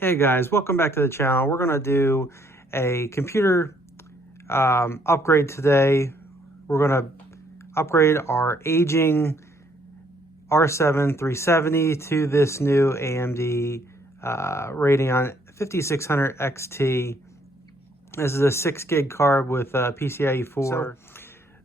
Hey guys, welcome back to the channel. We're going to do a computer upgrade today. We're going to upgrade our aging R7 370 to this new AMD Radeon 5600 XT. This is a 6 gig card with PCIe 4. So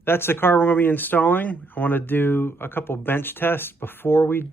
that's the card we're going to be installing. I want to do a couple bench tests before we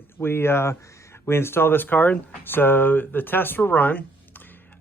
install this card. So the tests were run.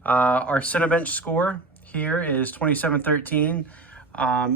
Our Cinebench score here is 2713.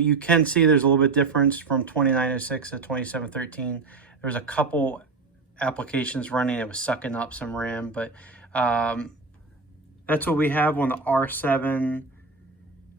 You can see there's a little bit difference from 2906 to 2713. There's a couple applications running. It was sucking up some RAM, but that's what we have on the R7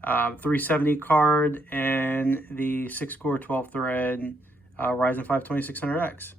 370 card and the 6-core 12-thread Ryzen 5 2600X.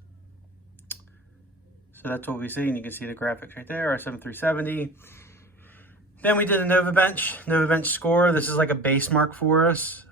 So that's what we see, and you can see the graphics right there, R7 370. Then we did a Nova Bench score. This is like a base mark for us.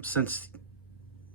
Since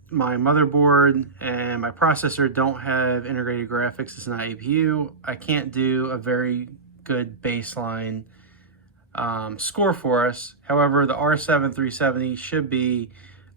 my motherboard and my processor don't have integrated graphics, it's not APU, I can't do a very good baseline score for us. However, the R7 370 should be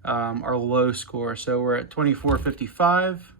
our low score. So we're at 2455.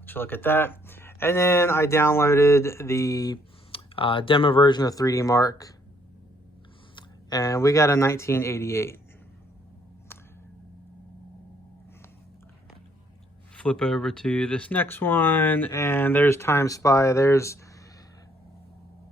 Let's look at that. And then I downloaded the demo version of 3D Mark, and we got a 1988. Flip over to this next one, and there's Time Spy. There's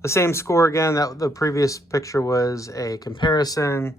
the same score again. That the previous picture was a comparison,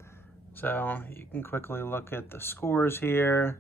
so you can quickly look at the scores here.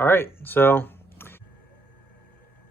All right, so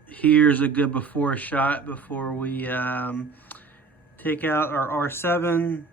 here's a good before shot before we take out our R7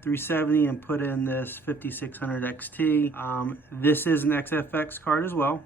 370 and put in this 5600 XT. This is an XFX card as well.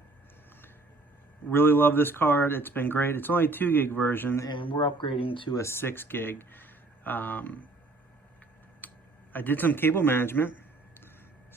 Really love this card. It's been great. It's only a 2 gig version, and we're upgrading to a 6 gig. I did some cable management.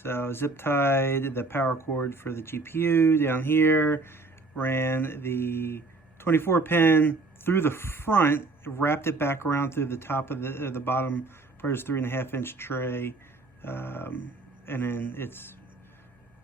So zip tied the power cord for the GPU down here, ran the 24 pin through the front, wrapped it back around through the top of the bottom part of this 3.5-inch tray, and then it's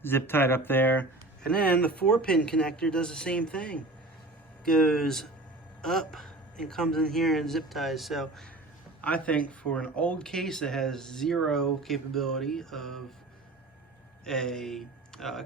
zip tied up there. And then the 4-pin connector does the same thing, goes up and comes in here and zip ties. So I think for an old case that has zero capability of a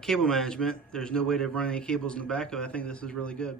cable management, there's no way to run any cables in the back of it. I think this is really good.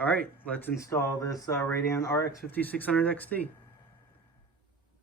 All right, let's install this Radeon RX 5600 XT.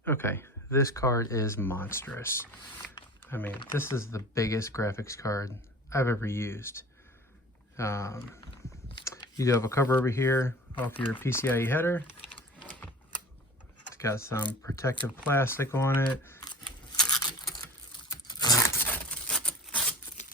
Okay, this card is monstrous. I mean, this is the biggest graphics card I've ever used. You do have a cover over here off your PCIe header. It's got some protective plastic on it.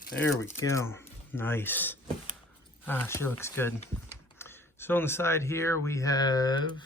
There we go. Nice. She looks good. So on the side here we have,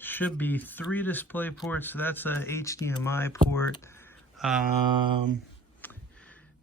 should be 3 display ports. So that's a HDMI port.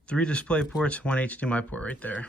3 display ports, 1 HDMI port right there.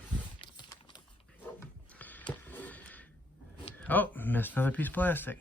Oh, missed another piece of plastic.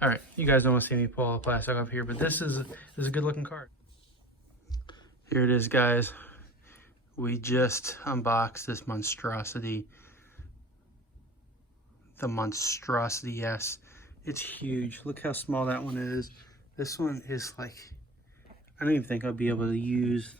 All right, you guys don't want to see me pull all the plastic off here, but this is a good looking card. Here it is, guys. We just unboxed this monstrosity. The monstrosity, yes. It's huge. Look how small that one is. This one is like, I don't even think I'll be able to use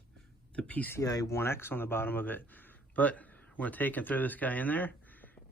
the PCIe 1X on the bottom of it. But we're gonna take and throw this guy in there,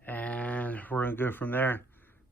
and we're gonna go from there.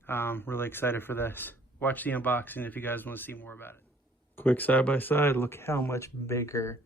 Really excited for this. Watch the unboxing if you guys want to see more about it. Quick side by side, look how much bigger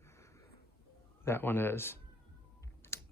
that one is.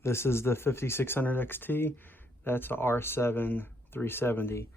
This is the 5600 XT. That's a R7 370.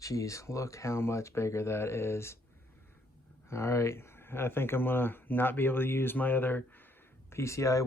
Jeez, look how much bigger that is. All right, I think I'm gonna not be able to use my other PCI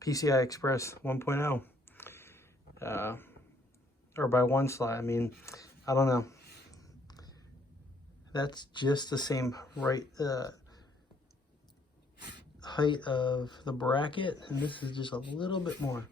PCI Express 1.0 or by one slot. I mean, I don't know. That's just the same height of the bracket, and this is just a little bit more.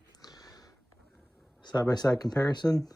Side-by-side comparison.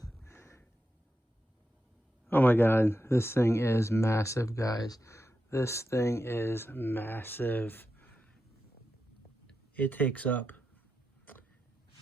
Oh my God, this thing is massive, guys. This thing is massive. It takes up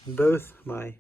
both my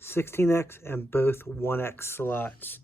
16X and both 1X slots.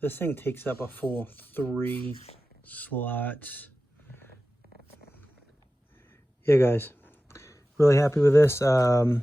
This thing takes up a full 3 slots. Yeah, guys, really happy with this. So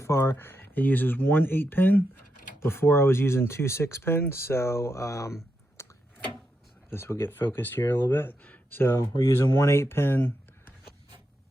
far, it uses 1 8-pin. Before I was using 2 6-pins, so this will get focused here a little bit. So we're using 1 8-pin.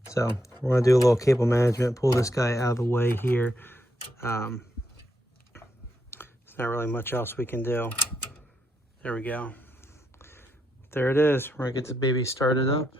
So we're gonna do a little cable management, pull this guy out of the way here. There's not really much else we can do. There we go. There it is. We're gonna get this baby started up.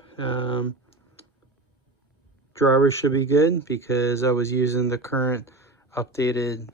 Drivers should be good because I was using the current updated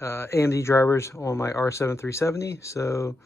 AMD drivers on my R7 370. So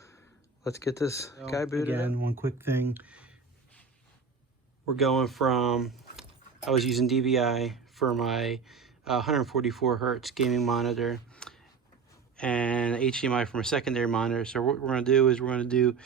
let's get this guy booted. Again, one quick thing. We're going from, I was using DVI for my 144 hertz gaming monitor and HDMI for my secondary monitor. So what we're going to do is we're going to do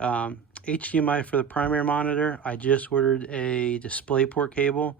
HDMI for the primary monitor. I just ordered a DisplayPort cable.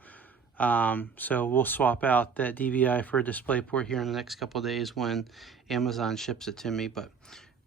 So we'll swap out that DVI for a DisplayPort here in the next couple of days when Amazon ships it to me. But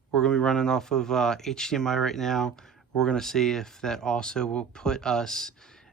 we're going to be running off of HDMI right now. We're going to see if that also will put us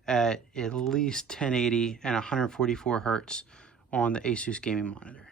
at least 1080 and 144 hertz on the Asus gaming monitor.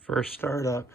First startup.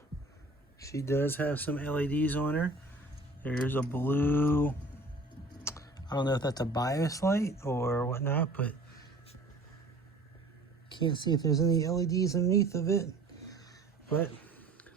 She does have some LEDs on her. There's a blue, I don't know if that's a BIOS light or whatnot, but can't see if there's any LEDs underneath of it. But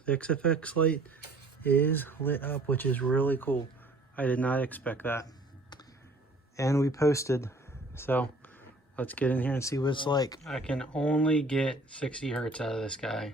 the XFX light is lit up, which is really cool. I did not expect that. And we posted. So let's get in here and see what it's like. I can only get 60 hertz out of this guy,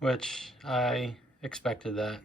which I expected that.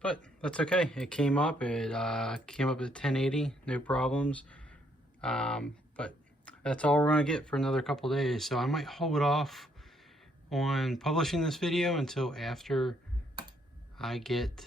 But that's okay. It came up. It came up at 1080, no problems. But that's all we're gonna get for another couple days. So I might hold off on publishing this video until after I get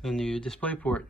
the new DisplayPort.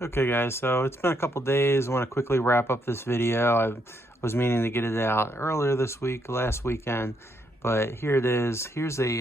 Okay guys, so it's been a couple days. I want to quickly wrap up this video. I was meaning to get it out earlier this week, last weekend, but here it is. Here's a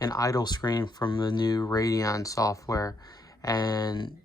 an idle screen from the new Radeon software, and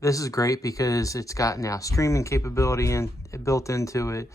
this is great because it's got now streaming capability built into it.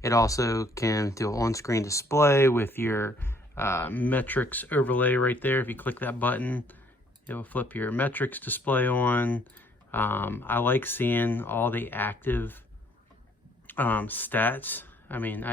It also can do an on-screen display with your metrics overlay right there. If you click that button, it will flip your metrics display on. I like seeing all the active stats. I mean,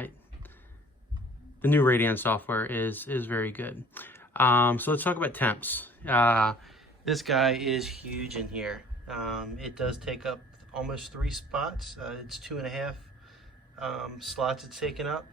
the new Radeon software is very good. So let's talk about temps. This guy is huge in here. It does take up almost 3 spots. It's 2.5 slots it's taken up.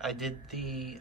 I did the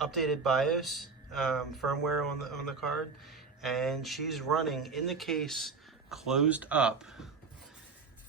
updated BIOS firmware on the card, and she's running in the case closed up.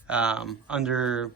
Under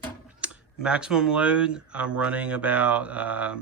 maximum load, I'm running about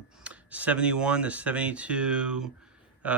71 to 72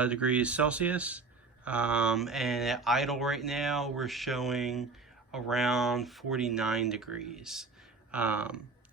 degrees Celsius, and at idle right now we're showing around 49 degrees.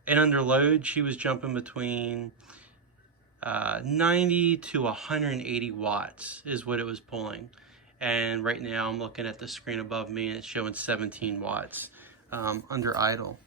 And under load, she was jumping between 90 to 180 watts is what it was pulling. And right now I'm looking at the screen above me and it's showing 17 watts under idle.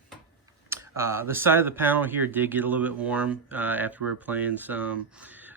The side of the panel here did get a little bit warm after we were playing some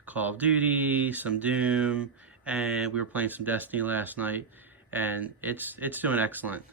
Call of Duty, some Doom, and we were playing some Destiny last night, and it's doing excellent.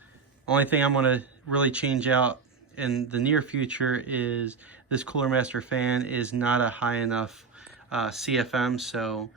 Only thing I'm going to really change out in the near future is this Cooler Master fan is not a high enough CFM, so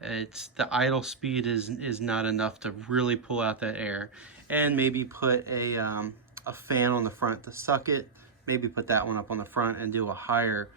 it's the idle speed is not enough to really pull out that air. And maybe put a fan on the front to suck it. Maybe put that one up on the front and do a higher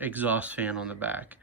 exhaust fan on the back.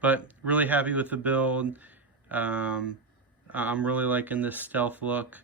But really happy with the build. I'm really liking this stealth look.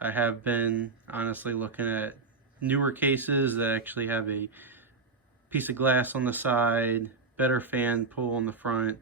I have been honestly looking at newer cases that actually have a piece of glass on the side, better fan pull on the front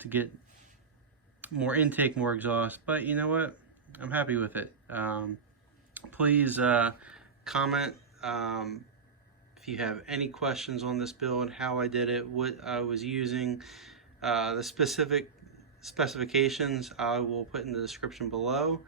to get more intake, more exhaust. But you know what? I'm happy with it. Please comment if you have any questions on this build, how I did it, what I was using, the specific specifications I will put in the description below.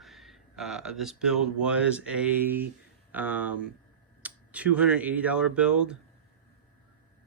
This build was a $280 build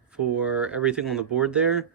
for everything on the board there.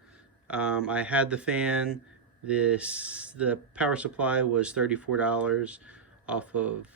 I had the fan. The power supply was $34 off of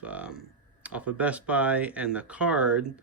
Best Buy, and the card,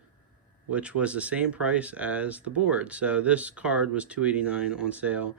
which was the same price as the board. So this card was $289 on sale.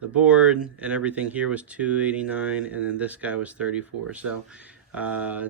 The board and everything here was $289, and then this guy was $34. So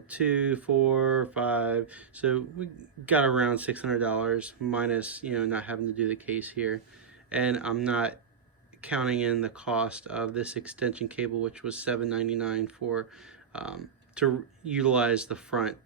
2, 4, 5. So we got around $600 minus, you know, not having to do the case here. And I'm not counting in the cost of this extension cable, which was $7.99 for to utilize the front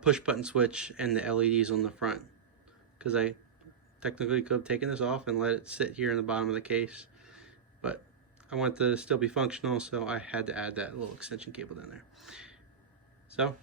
push button switch and the LEDs on the front, because I technically could have taken this off and let it sit here in the bottom of the case, but I want it to still be functional, so I had to add that little extension cable down there. So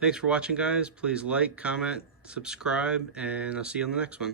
thanks for watching, guys. Please like, comment, subscribe, and I'll see you on the next one.